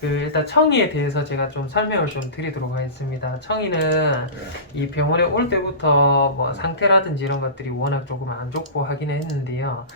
일단 청이에 대해서 제가 좀 설명을 좀 드리도록 하겠습니다. 청이는 이 병원에 올 때부터 뭐 상태라든지 이런 것들이 워낙 조금 안 좋고 하기는 했는데요.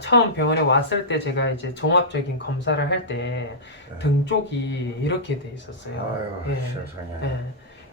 처음 병원에 왔을 때 제가 이제 종합적인 검사를 할 때 등 쪽이 이렇게 돼 있었어요. 아유, 세상에.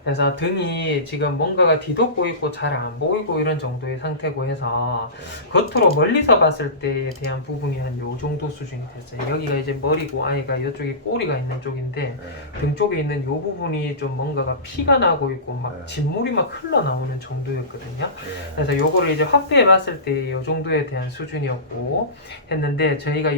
그래서 등이 지금 뭔가가 뒤덮고 있고 잘 안 보이고 이런 정도의 상태고 해서 겉으로 멀리서 봤을 때에 대한 부분이 한 요 정도 수준이 됐어요. 여기가 이제 머리고 아이가 이쪽이 꼬리가 있는 쪽인데 등 쪽에 있는 요 부분이 좀 뭔가가 피가 나고 있고 막 진물이 막 흘러나오는 정도였거든요. 그래서 요거를 이제 확대해 봤을 때 요 정도에 대한 수준이었고 했는데 저희가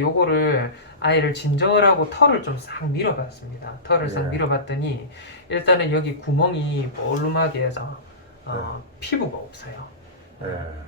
요거를 아이를 진정을 하고 털을 좀 싹 밀어봤습니다. 털을 싹 밀어봤더니 일단은 여기 구멍이 볼륨하게 해서 피부가 없어요.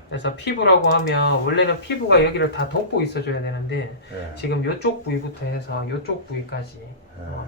그래서 피부라고 하면 원래는 피부가 여기를 다 덮고 있어줘야 되는데 지금 이쪽 부위부터 해서 이쪽 부위까지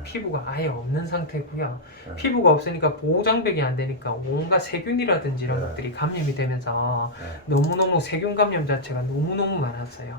피부가 아예 없는 상태고요. 피부가 없으니까 보호장벽이 안 되니까 온갖 세균이라든지 이런 것들이 감염이 되면서 너무너무 세균 감염 자체가 너무너무 많았어요.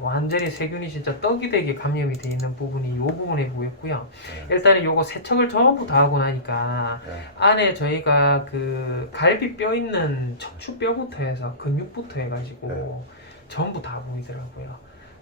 완전히 세균이 진짜 떡이 되게 감염이 돼 있는 부분이 이 부분에 보였고요. 일단은 요거 세척을 전부 다 하고 나니까 안에 저희가 그 갈비뼈 있는 척추뼈부터 해서 근육부터 해가지고 전부 다 보이더라고요.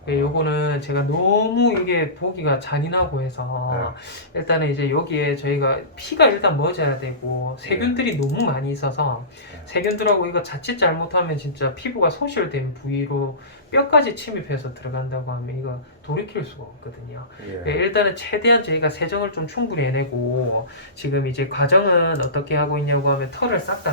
요거는 제가 너무 이게 보기가 잔인하고 해서 일단은 이제 여기에 저희가 피가 일단 멎어야 되고 세균들이 너무 많이 있어서 세균들하고 이거 자칫 잘못하면 진짜 피부가 소실된 부위로 뼈까지 침입해서 들어간다고 하면 이거 돌이킬 수가 없거든요. 일단은 최대한 저희가 세정을 좀 충분히 해내고 지금 이제 과정은 어떻게 하고 있냐고 하면 털을 싹 다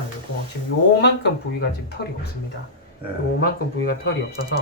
밀고 지금 요만큼 부위가 지금 털이 없습니다. 요만큼 부위가 털이 없어서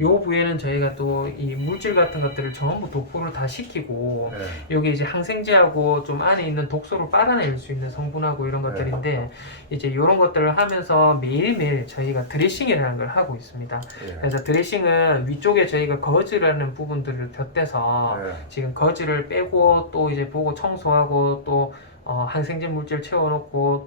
요 부위에는 저희가 또 이 물질 같은 것들을 전부 도포를 다 시키고 여기 이제 항생제하고 좀 안에 있는 독소를 빨아낼 수 있는 성분하고 이런 것들인데 이제 이런 것들을 하면서 매일매일 저희가 드레싱이라는 걸 하고 있습니다. 그래서 드레싱은 위쪽에 저희가 거즈라는 부분들을 곁대서 지금 거즈를 빼고 또 이제 보고 청소하고 또 항생제 물질 채워놓고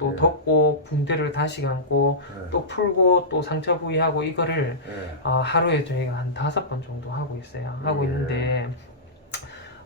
또 덮고 붕대를 다시 감고 또 풀고 또 상처 부위하고 이거를 하루에 저희가 한 5번 정도 하고 있어요. 하고 있는데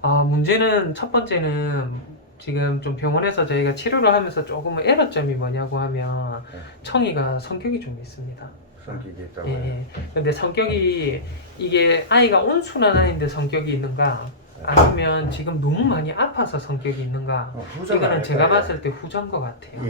문제는 첫 번째는 지금 좀 병원에서 저희가 치료를 하면서 조금은 에러점이 뭐냐고 하면 청이가 성격이 좀 있습니다. 성격이 있다고요? 근데 성격이 이게 아이가 온순한 아이인데 성격이 있는가 아니면 지금 너무 많이 아파서 성격이 있는가 이거는 제가 봤을 때 후자인 것 같아요.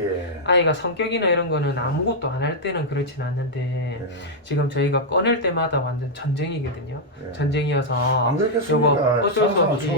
아이가 성격이나 이런 거는 아무것도 안 할 때는 그렇진 않는데 지금 저희가 꺼낼 때마다 완전 전쟁이거든요. 전쟁이어서 안 그렇겠습니까? 요거 어쩔 수 없이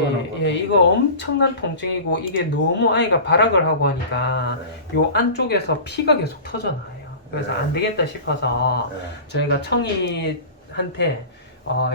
이거 엄청난 통증이고 이게 너무 아이가 발악을 하고 하니까 요 안쪽에서 피가 계속 터져나와요. 그래서 안 되겠다 싶어서 저희가 청이한테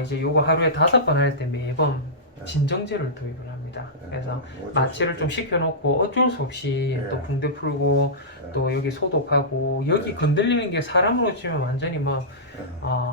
이제 요거 하루에 5번 할 때 매번 진정제를 도입을 합니다. 그래서 마취를 좀 시켜놓고 어쩔 수 없이 또 붕대 풀고 또 여기 소독하고 여기 건들리는 게 사람으로 치면 완전히 뭐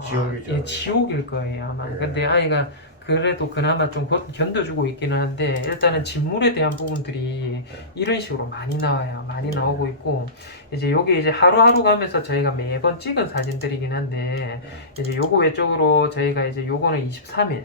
지옥이죠. 지옥일 거예요 아마. 근데 아이가 그래도 그나마 좀 견뎌주고 있기는 한데 일단은 진물에 대한 부분들이 이런 식으로 많이 나와요. 많이 나오고 있고 이제 여기 이제 하루하루 가면서 저희가 매번 찍은 사진들이긴 한데 이제 요거 외쪽으로 저희가 이제 요거는 23일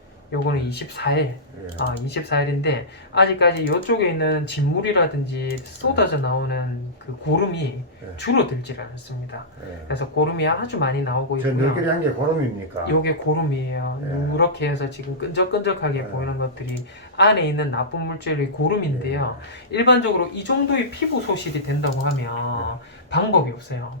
요거는 24일 24일인데 아직까지 이쪽에 있는 진물이라든지 쏟아져 나오는 그 고름이 줄어들질 않습니다. 그래서 고름이 아주 많이 나오고 있고요. 너희들이 한 게 고름입니까? 요게 고름이에요. 누렇게 해서 지금 끈적끈적하게 보이는 것들이 안에 있는 나쁜 물질이 고름인데요. 일반적으로 이 정도의 피부 소실이 된다고 하면 방법이 없어요.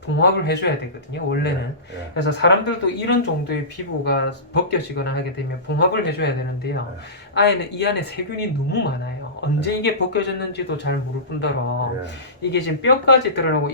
봉합을 해줘야 되거든요. 원래는. 그래서 사람들도 이런 정도의 피부가 벗겨지거나 하게 되면 봉합을 해줘야 되는데요. 아이는 이 안에 세균이 너무 많아요. 언제 이게 벗겨졌는지도 잘 모를 뿐더러 이게 지금 뼈까지 드러나고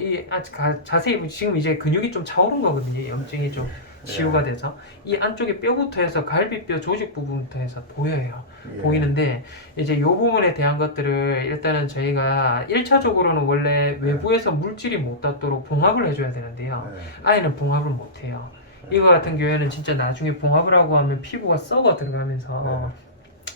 자세히 지금 이제 근육이 좀 차오른 거거든요. 염증이 좀 치유가 돼서 이 안쪽에 뼈부터 해서 갈비뼈 조직 부분부터 해서 보여요. 보이는데 이제 이 부분에 대한 것들을 일단은 저희가 1차적으로는 원래 외부에서 물질이 못 닿도록 봉합을 해줘야 되는데요. 아이는 봉합을 못 해요. 이거 같은 경우에는 진짜 나중에 봉합을 하고 하면 피부가 썩어 들어가면서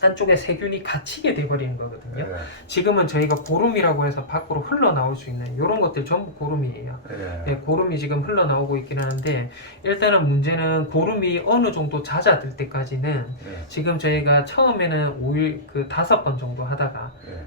안쪽에 세균이 갇히게 돼버리는 거거든요. 예. 지금은 저희가 고름이라고 해서 밖으로 흘러나올 수 있는 이런 것들 전부 고름이에요. 예. 고름이 지금 흘러나오고 있긴 하는데 일단은 문제는 고름이 어느 정도 잦아들 때까지는 예. 지금 저희가 처음에는 5일 그 5번 정도 하다가 예.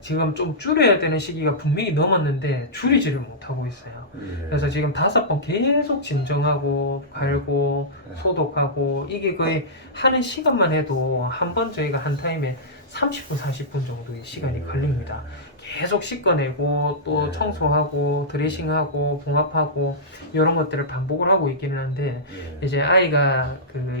지금 좀 줄여야 되는 시기가 분명히 넘었는데 줄이지를 못하고 있어요. 예. 그래서 지금 5번 계속 진정하고 갈고 예. 소독하고 이게 거의 하는 시간만 해도 한 번 저희가 한 타임에 30분 40분 정도의 시간이 걸립니다. 계속 씻어내고 또 네. 청소하고 드레싱하고 봉합하고 이런 것들을 반복을 하고 있기는 한데 예. 이제 아이가 그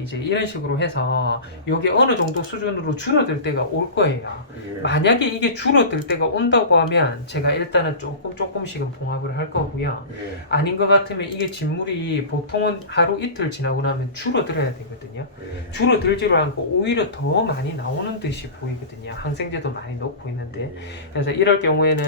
이제 이런 식으로 해서 이게 어느 정도 수준으로 줄어들 때가 올 거예요. 예. 만약에 이게 줄어들 때가 온다고 하면 제가 일단은 조금씩은 봉합을 할 거고요. 예. 아닌 것 같으면 이게 진물이 보통은 하루 이틀 지나고 나면 줄어들어야 되거든요. 예. 줄어들지를 않고 오히려 더 많이 나오는 듯이 보이거든요. 항생제도 많이 넣고 있는데 예. 그래서 이럴 경우에는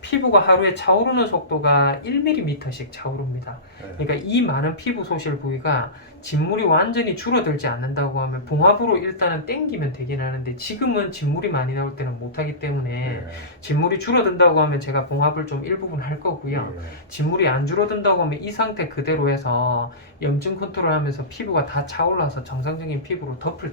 피부가 하루에 차오르는 속도가 1mm씩 차오릅니다. 그러니까 이 많은 피부 소실 부위가 진물이 완전히 줄어들지 않는다고 하면 봉합으로 일단은 땡기면 되긴 하는데 지금은 진물이 많이 나올 때는 못하기 때문에 진물이 줄어든다고 하면 제가 봉합을 좀 일부분 할 거고요. 진물이 안 줄어든다고 하면 이 상태 그대로 해서 염증 컨트롤 하면서 피부가 다 차올라서 정상적인 피부로 덮을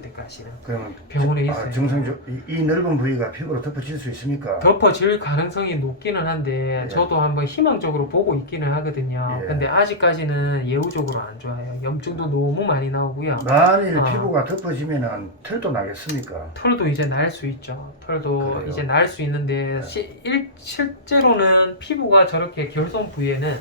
때까지는 그러면 병원에 있어요. 정상적 이 넓은 부위가 피부로 덮어질 수 있습니까? 덮어질 가능성이 높기는 한데 예. 저도 한번 희망적으로 보고 있기는 하거든요. 예. 근데 아직까지는 예후적으로 안 좋아요. 염증도 너무 많이 나오고요. 만일 피부가 덮어지면은 털도 나겠습니까? 털도 이제 날 수 있죠. 털도 그래요? 이제 날 수 있는데 네. 실제로는 피부가 저렇게 결손 부위에는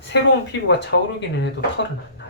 새로운 피부가 차오르기는 해도 털은 안 나요.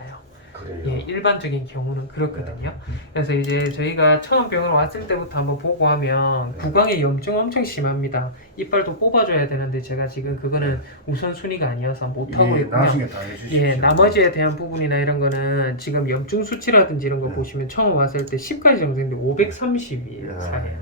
그래요. 예, 일반적인 경우는 그렇거든요. 그래서 이제 저희가 처음 병원 왔을 때부터 한번 보고 하면 구강에 염증 엄청 심합니다. 이빨도 뽑아줘야 되는데 제가 지금 그거는 우선순위가 아니어서 못하고 예, 있고요. 나중에 다 해주십시오. 예, 나머지에 대한 부분이나 이런 거는 지금 염증 수치라든지 이런 거 네. 보시면 처음 왔을 때 10까지 정도인데 530이에요. 예. 사례.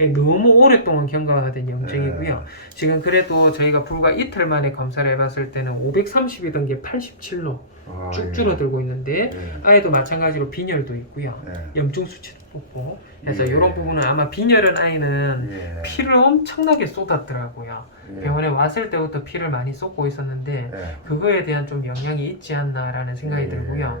예, 너무 오랫동안 경과가 된 염증이고요. 지금 그래도 저희가 불과 이틀 만에 검사를 해봤을 때는 530이던 게 87로 쭉 줄어들고 있는데 예. 아이도 마찬가지로 빈혈도 있고요. 예. 염증 수치도 높고 그래서 예. 이런 부분은 아마 빈혈은 아이는 예. 피를 엄청나게 쏟았더라고요. 예. 병원에 왔을 때부터 피를 많이 쏟고 있었는데 예. 그거에 대한 좀 영향이 있지 않나라는 생각이 들고요.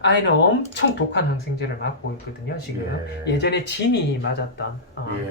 아이는 엄청 독한 항생제를 맞고 있거든요. 지금 예전에 진이 맞았던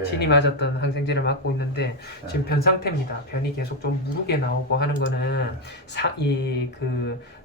진이 맞았던 항생제를 맞고 있는데 지금 변 상태입니다. 변이 계속 좀 무르게 나오고 하는 거는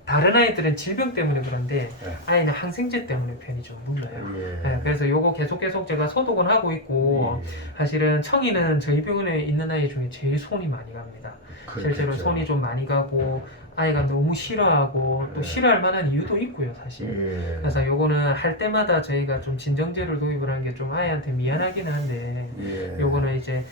다른 아이들은 질병 때문에 그런데 아이는 항생제 때문에 변이 좀 물러요. 네, 그래서 요거 계속 제가 소독은 하고 있고 사실은 청이는 저희 병원에 있는 아이 중에 제일 손이 많이 갑니다. 실제로 손이 좀 많이 가고 아이가 너무 싫어하고 또 싫어할 만한 이유도 있고요, 사실. 그래서 요거는 할 때마다 저희가 좀 진정제를 도입을 하는 게 좀 아이한테 미안하긴 한데 요거는 이제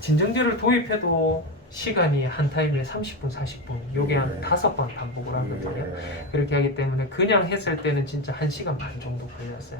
진정제를 도입해도 시간이 한 타임에 30분, 40분 요게 한 5번 반복을 하거든요. 그렇게 하기 때문에 그냥 했을 때는 진짜 1시간 반 정도 걸렸어요.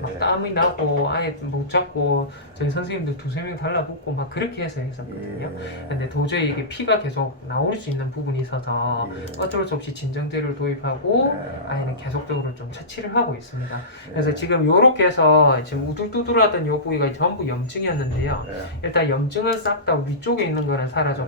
막 땀이 나고 아예 목 잡고 저희 선생님들 2-3명 달라붙고 막 그렇게 해서 했었거든요. 근데 도저히 이게 피가 계속 나올 수 있는 부분이 있어서 어쩔 수 없이 진정제를 도입하고 아이는 계속적으로 좀 처치를 하고 있습니다. 그래서 지금 요렇게 해서 지금 우둘두둘하던 요 부위가 전부 염증이었는데요. 일단 염증은 싹 다 위쪽에 있는 거는 사라졌고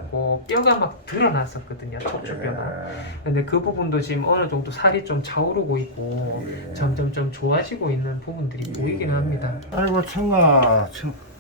뼈가 막 드러났었거든요. 척추뼈가. 근데 그 부분도 지금 어느 정도 살이 좀 차오르고 있고 점점 좀 좋아지고 있는 부분들이 보이긴 합니다. 아이고 청아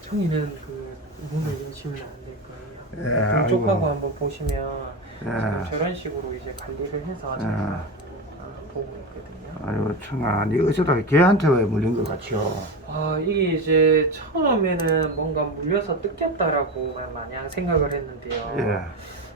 청이는 그 문을 여시면 안 될 거예요. 이쪽하고 한번 보시면 지금 저런 식으로 이제 관리를 해서 제가 보고 있거든요. 아이고 청아 니 어쩌다 걔한테 왜 물린 것 같이요? 이게 이제 처음에는 뭔가 물려서 뜯겼다라고 마냥 생각을 했는데요.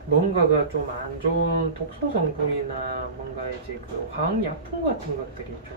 뭔가가 좀 안 좋은 독소 성분이나 뭔가 이제 그 화학약품 같은 것들이 좀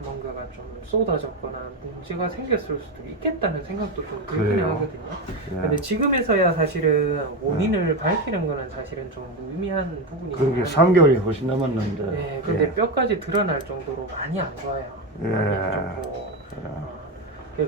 뭔가가 좀 쏟아졌거나 문제가 생겼을 수도 있겠다는 생각도 좀 들긴 하거든요. 근데 지금에서야 사실은 원인을 밝히는 거는 사실은 좀 무의미한 부분이 그러게 3개월이 훨씬 남았는데. 네, 근데 뼈까지 드러날 정도로 많이 안 좋아요. 많이 안 좋고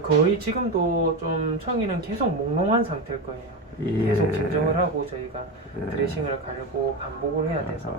거의 지금도 좀 청이는 계속 몽롱한 상태일 거예요. 계속 진정을 하고 저희가 드레싱을 갈고 반복을 해야 돼서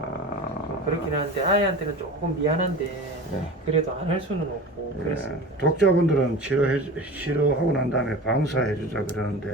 그렇긴 한데 아이한테는 조금 미안한데 그래도 안 할 수는 없고 그렇습니다. 독자분들은 치료하고 난 다음에 방사해주자 그러는데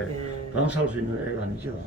예. 방사할 수 있는 애가 아니죠?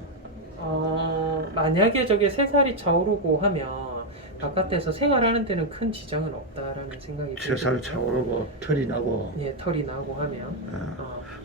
만약에 저게 3살이 차오르고 하면 바깥에서 생활하는 데는 큰 지장은 없다라는 생각이 3살 들거든요. 차오르고 털이 나고. 예, 털이 나고 하면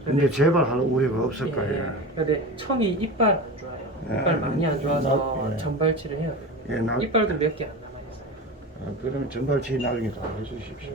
근데 재발할 우려가 없을 예, 거예요. 근데 청이 이빨 안 좋아요. 이빨 많이 안 좋아서 전발치를 해야 돼요. 이빨도 몇 개 안 남아 있어요. 그러면 전발치 나중에 다 해주십시오.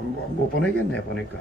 못 보내겠네 보니까.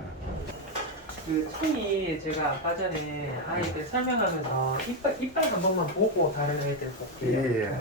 그 청이 제가 아까 전에 아이들 설명하면서 이빨 한 번만 보고 다뤄야 될 것 같아요. 예.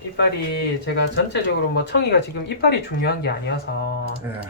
이빨이 제가 전체적으로 뭐 청이가 지금 이빨이 중요한 게 아니어서 예.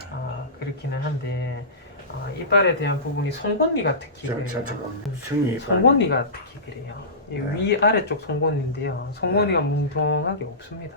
그렇기는 한데 이빨에 대한 부분이 송곳니가 특히 그래요. 잠깐 청이 이빨. 송곳니가 특히 그래요. 이 위 아래쪽 송곳니인데요. 송곳니가 뭉텅하게 없습니다.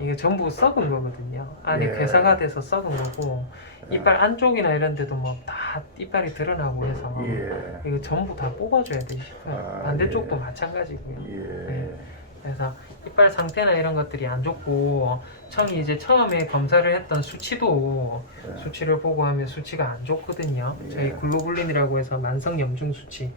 이게 전부 썩은 거거든요. 안에 예. 괴사가 돼서 썩은 거고 이빨 안쪽이나 이런 데도 뭐 다 이빨이 드러나고 해서 예. 이거 전부 다 뽑아줘야 되싶어요 반대쪽도 마찬가지고요. 예. 그래서 이빨 상태나 이런 것들이 안 좋고 청이 이제 처음에 검사를 했던 수치도 수치를 보고 하면 수치가 안 좋거든요. 저희 글로불린이라고 해서 만성 염증 수치,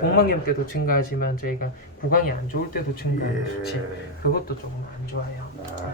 복막염 때도 증가하지만 저희가 구강이 안 좋을 때도 증가하는 수치, 그것도 조금 안 좋아요.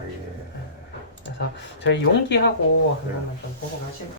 예. 그래서 저희 용기하고 한 번만 좀 보고 가시면